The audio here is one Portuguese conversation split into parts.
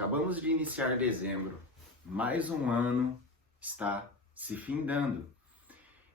Acabamos de iniciar dezembro, mais um ano está se findando.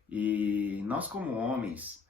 E nós como homens,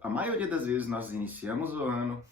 a maioria das vezes nós iniciamos o ano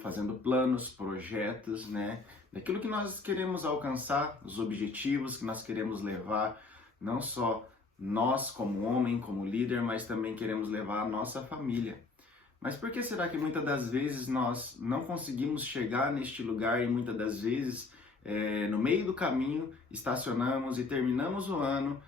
fazendo planos, projetos, daquilo que nós queremos alcançar, os objetivos que nós queremos levar, não só nós como homem, como líder, mas também queremos levar a nossa família. Mas por que será que muitas das vezes nós não conseguimos chegar neste lugar e muitas das vezes no meio do caminho estacionamos e terminamos o ano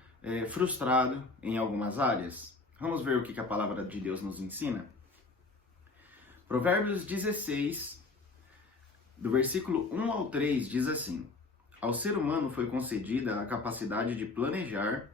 frustrado em algumas áreas? Vamos ver o que a palavra de Deus nos ensina? Provérbios 16, do versículo 1 ao 3, diz assim: Ao ser humano foi concedida a capacidade de planejar,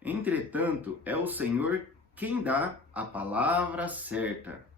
entretanto é o Senhor quem dá a palavra certa.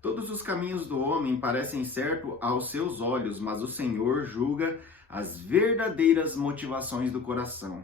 Todos os caminhos do homem parecem certos aos seus olhos, mas o Senhor julga as verdadeiras motivações do coração.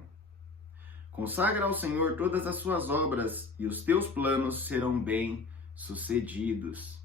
Consagra ao Senhor todas as suas obras e os teus planos serão bem-sucedidos.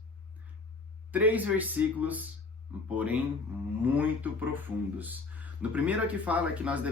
3 versículos, porém muito profundos. No primeiro aqui fala que nós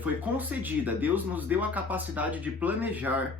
foi concedida, Deus nos deu a capacidade de planejar,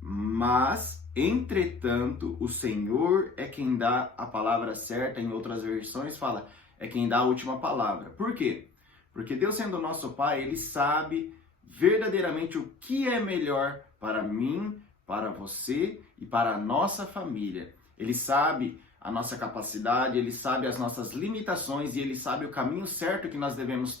mas, entretanto, o Senhor é quem dá a palavra certa. Em outras versões fala, é quem dá a última palavra. Por quê? Porque Deus, sendo nosso Pai, Ele sabe verdadeiramente o que é melhor para mim, para você e para a nossa família. Ele sabe a nossa capacidade, Ele sabe as nossas limitações e Ele sabe o caminho certo que nós devemos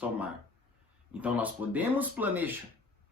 tomar. Então nós podemos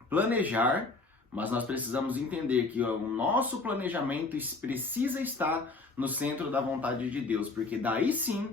planejar, mas nós precisamos entender que o nosso planejamento precisa estar no centro da vontade de Deus, porque daí sim,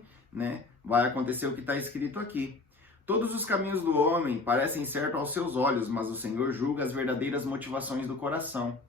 vai acontecer o que está escrito aqui. Todos os caminhos do homem parecem certos aos seus olhos, mas o Senhor julga as verdadeiras motivações do coração.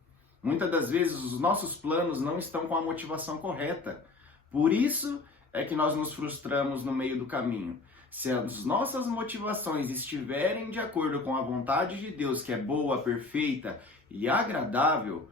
Muitas das vezes os nossos planos não estão com a motivação correta. Por isso é que nós nos frustramos no meio do caminho. Se as nossas motivações estiverem de acordo com a vontade de Deus, que é boa, perfeita e agradável,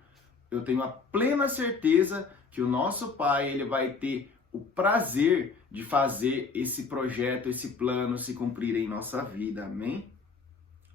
eu tenho a plena certeza que o nosso Pai ele vai ter o prazer de fazer esse projeto, esse plano se cumprir em nossa vida. Amém?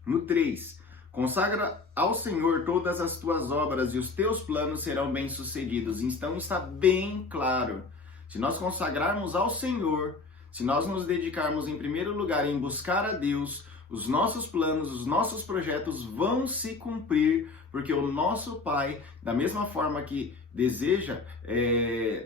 No 3, consagra ao Senhor todas as tuas obras e os teus planos serão bem-sucedidos. Então está bem claro. Se nós consagrarmos ao Senhor, se nós nos dedicarmos em primeiro lugar em buscar a Deus, os nossos planos, os nossos projetos vão se cumprir, porque o nosso Pai, da mesma forma que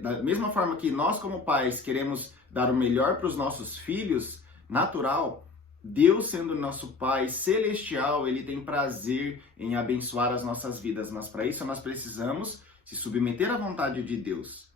da mesma forma que nós como pais queremos dar o melhor para os nossos filhos, natural, Deus sendo nosso Pai celestial, Ele tem prazer em abençoar as nossas vidas, mas para isso nós precisamos se submeter à vontade de Deus.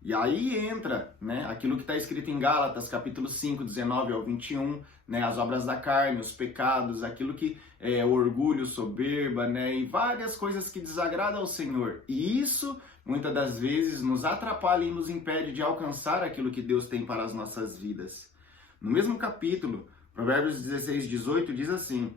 E aí entra aquilo que está escrito em Gálatas, capítulo 5, 19 ao 21, as obras da carne, os pecados, aquilo que é o orgulho, soberba, e várias coisas que desagradam ao Senhor. E isso, muitas das vezes, nos atrapalha e nos impede de alcançar aquilo que Deus tem para as nossas vidas. No mesmo capítulo, Provérbios 16, 18, diz assim: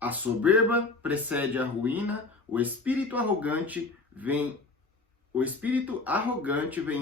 A soberba precede a ruína, o espírito arrogante vem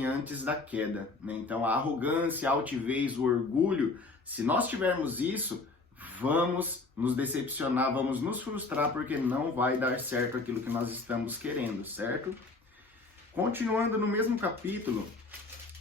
antes da queda. Então a arrogância, a altivez, o orgulho, se nós tivermos isso, vamos nos decepcionar, vamos nos frustrar, porque não vai dar certo aquilo que nós estamos querendo, certo? Continuando no mesmo capítulo,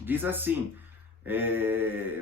diz assim,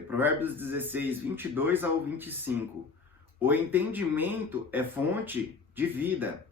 Provérbios 16, 22 ao 25, O entendimento é fonte de vida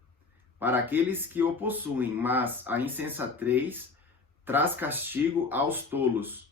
para aqueles que o possuem, mas a insensatez traz castigo aos tolos.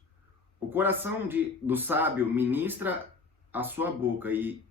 O coração do sábio ministra a sua boca, e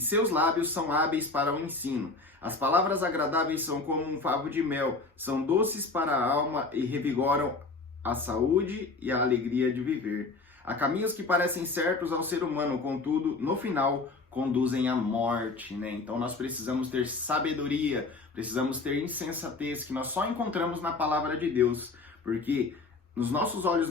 seus lábios são hábeis para o ensino. As palavras agradáveis são como um favo de mel, são doces para a alma e revigoram a saúde e a alegria de viver. Há caminhos que parecem certos ao ser humano, contudo, no final, conduzem à morte, Então nós precisamos ter sabedoria, precisamos ter insensatez, que nós só encontramos na palavra de Deus, porque nos nossos olhos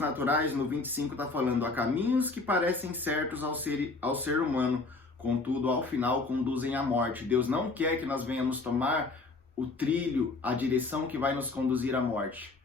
naturais, no 25 está falando, há caminhos que parecem certos ao ser humano, contudo, ao final, conduzem à morte. Deus não quer que nós venhamos tomar o trilho, a direção que vai nos conduzir à morte.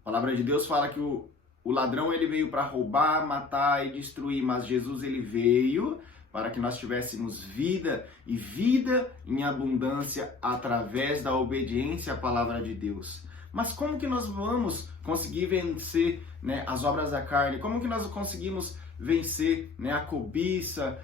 A palavra de Deus fala que o o ladrão ele veio para roubar, matar e destruir, mas Jesus ele veio para que nós tivéssemos vida e vida em abundância através da obediência à palavra de Deus. Mas como que nós vamos conseguir vencer, né, as obras da carne? Como que nós conseguimos vencer, né, a cobiça,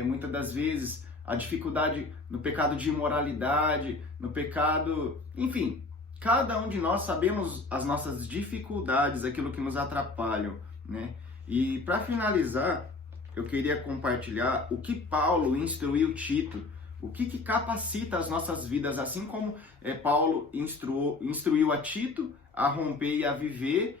muitas das vezes a dificuldade no pecado de imoralidade, no pecado, enfim, cada um de nós sabemos as nossas dificuldades, aquilo que nos atrapalham, né? E para finalizar, eu queria compartilhar o que Paulo instruiu Tito, o que capacita as nossas vidas, assim como Paulo instruiu a Tito a romper e a viver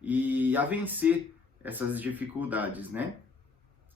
e a vencer essas dificuldades, né?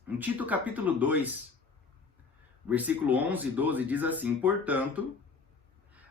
Em Tito capítulo 2, versículo 11 e 12 diz assim: portanto,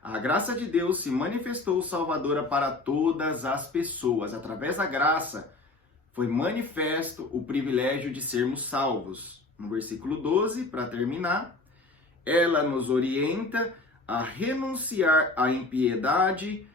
a graça de Deus se manifestou salvadora para todas as pessoas. Através da graça foi manifesto o privilégio de sermos salvos. No versículo 12, para terminar, ela nos orienta a renunciar à impiedade,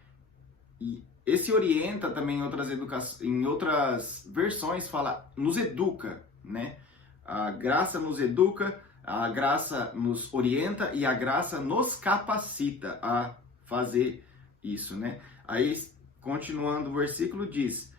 e esse orienta também em outras versões fala nos educa, né? A graça nos educa, a graça nos orienta e a graça nos capacita a fazer isso, né? Aí, continuando o versículo diz: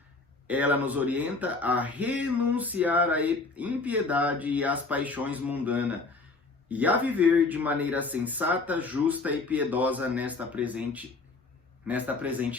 ela nos orienta a renunciar à impiedade e às paixões mundanas e a viver de maneira sensata, justa e piedosa nesta presente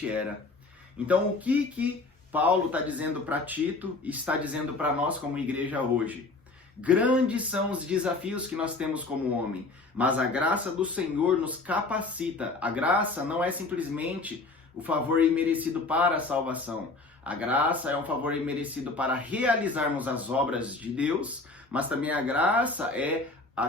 era. Então, o que Paulo está dizendo para Tito e está dizendo para nós como igreja hoje? Grandes são os desafios que nós temos como homem, mas a graça do Senhor nos capacita. A graça não é simplesmente o favor imerecido para a salvação. A graça é um favor imerecido para realizarmos as obras de Deus, mas também a graça é a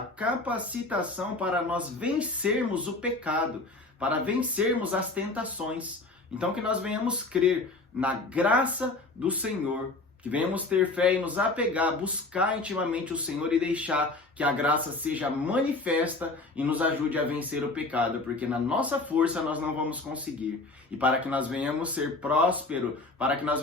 capacitação para nós vencermos o pecado, para vencermos as tentações. Então que nós venhamos crer na graça do Senhor, que venhamos ter fé e nos apegar, buscar intimamente o Senhor e deixar que a graça seja manifesta e nos ajude a vencer o pecado, porque na nossa força nós não vamos conseguir. E para que nós venhamos ser prósperos, para que nós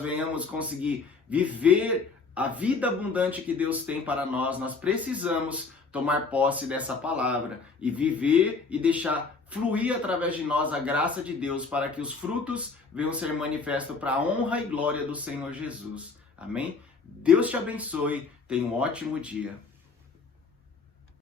venhamos conseguir viver a vida abundante que Deus tem para nós, nós precisamos tomar posse dessa palavra e viver e deixar fluir através de nós a graça de Deus para que os frutos venham ser manifestos para a honra e glória do Senhor Jesus. Amém? Deus te abençoe. Tenha um ótimo dia.